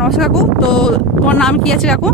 নমস্কার কাকু। তো তোমার নাম কি আছে কাকু?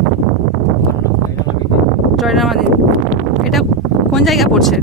জয়নামাদি। এটা কোন জায়গা পড়ছে?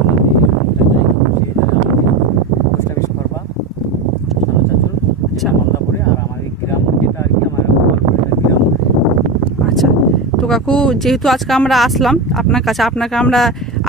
আচ্ছা আচ্ছা। তো কাকু যেহেতু আজকে আমরা আসলাম আপনার কাছে, আপনাকে আমরা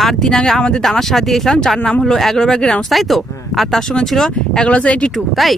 8 দিন আগে আমাদের দানার সার দিয়েছিলাম, যার নাম হলো অ্যাগ্রোব্যাগ গ্রাউন্ডস, তাই তো? আর তার সঙ্গে ছিল 1182, তাই?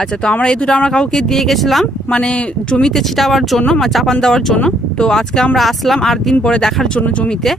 আচ্ছা, তো আমরা এই দুটো আমরা কাউকে দিয়ে গেছিলাম মানে জমিতে ছিটাবার জন্য, মানে চাপান দেওয়ার জন্য। তো আজকে আমরা আসলাম 8 দিন পরে দেখার জন্য জমিতে।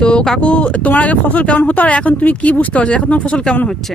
তো কাকু, তোমার আগে ফসল কেমন হতো আর এখন তুমি কি বুঝতে পারছো, এখন তোমার ফসল কেমন হচ্ছে?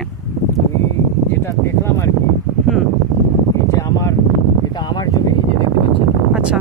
আমি যেটা দেখলাম আর কি, এই যে এটা আমার জমি, এই যে দেখতে পাচ্ছি। আচ্ছা।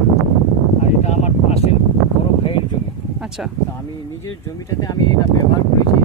আর এটা আমার পাশের বড় ভাইয়ের জমি। আচ্ছা। তো আমি নিজের জমিটাতে আমি এটা ব্যবহার করেছি,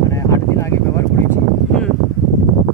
মানে 8 দিন আগে ব্যবহার করেছি।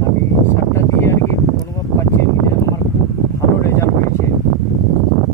আমি সারটা দিয়ে আর কি অনুভব পাচ্ছি যে আমার খুব ভালো রেজাল্ট হয়েছে।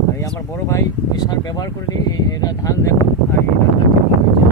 আর এই আমার বড় ভাই এই সার ব্যবহার করলে এটা ধান দেখুন, আর এই ধানটা কেমন হয়েছে।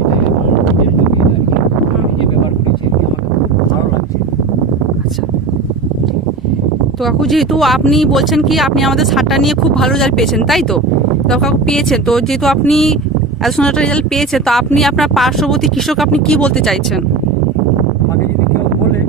এটা আমার নিজের জমি, এটা আর কি নিজে ব্যবহার করেছি, আর কি আমার খুব ভালো লাগছে। আচ্ছা। তো কাকু যেহেতু আপনি বলছেন কি আপনি আমাদের সারটা নিয়ে খুব ভালো রেজাল্ট পেয়েছেন, তাই তো? তো কাকু পেয়েছেন, তো যেহেতু আপনি এত সুন্দর একটা রেজাল্ট পেয়েছেন, তো আপনি আপনার পার্শ্ববর্তী কৃষক আপনি কি বলতে চাইছেন? আমাকে যদি কেউ বলে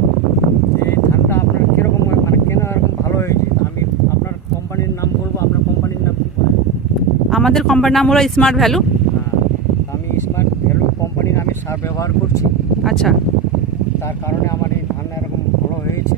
যে এই ধানটা আপনার কীরকম মানে কেন এরকম ভালো হয়েছে, আমি আপনার কোম্পানির নাম বলবো। আপনার কোম্পানির নাম কী বলেন? আমাদের কোম্পানির নাম হলো স্মার্ট ভ্যালু। হ্যাঁ, আমি স্মার্ট ভ্যালু কোম্পানির আমি সার ব্যবহার করছি। আচ্ছা। তার কারণে আমার এই ধান এরকম ভালো হয়েছে।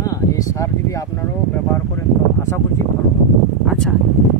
হ্যাঁ, এই সার যদি আপনারাও ব্যবহার করেন তো আশা করছি ভালো হবে। আচ্ছা।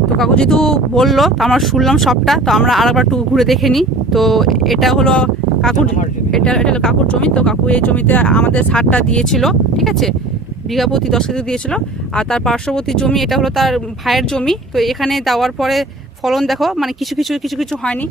তো কাকু যেহেতু বললো, তো আমরা শুনলাম সবটা, তো আমরা আরেকবার একটু ঘুরে দেখে নিই। তো এটা হলো কাকুর, এটা হলো কাকুর জমি। তো কাকু এই জমিতে আমাদের সারটা দিয়েছিল, ঠিক আছে, বিঘা প্রতি 10 কেজি দিয়েছিল। আর তার পার্শ্ববর্তী জমি, এটা হলো তার ভাইয়ের জমি। তো এখানে দেওয়ার পরে ফলন দেখো, মানে কিছু কিছু হয়নি।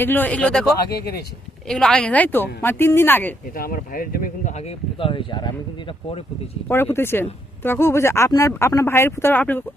এগুলো দেখো আগে কেটেছে, এগুলো আগে, তাই তো? মানে 3 দিন আগে। এটা আমার ভাইয়ের জমি কিন্তু আগে পোতা হয়েছে, আর আমি কিন্তু এটা পরে পুঁতেছি। পরে পুঁতেছেন? তো কাকু বলছে আপনার ভাইয়ের পুঁতার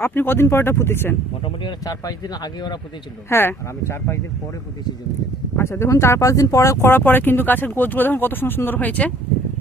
আপনি কদিন পরে পুঁতেছেন? মোটামুটি ওরা 4-5 দিন আগে ওরা পুঁতেছিল। হ্যাঁ, আর আমি 4-5 দিন পরে পুঁতেছি জমিতে। আচ্ছা। দেখুন 4-5 দিন পরে করার পরে কিন্তু গাছের গোছগুলো দেখুন কত সুন্দর সুন্দর হয়েছে,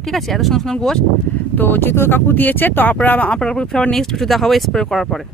ঠিক আছে, এত সুন্দর সুন্দর গোছ। তো যেহেতু কাকু দিয়েছে, তো আপনারা নেক্সট ভিডিও দেখাবো স্প্রে করার পরে।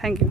Thank you.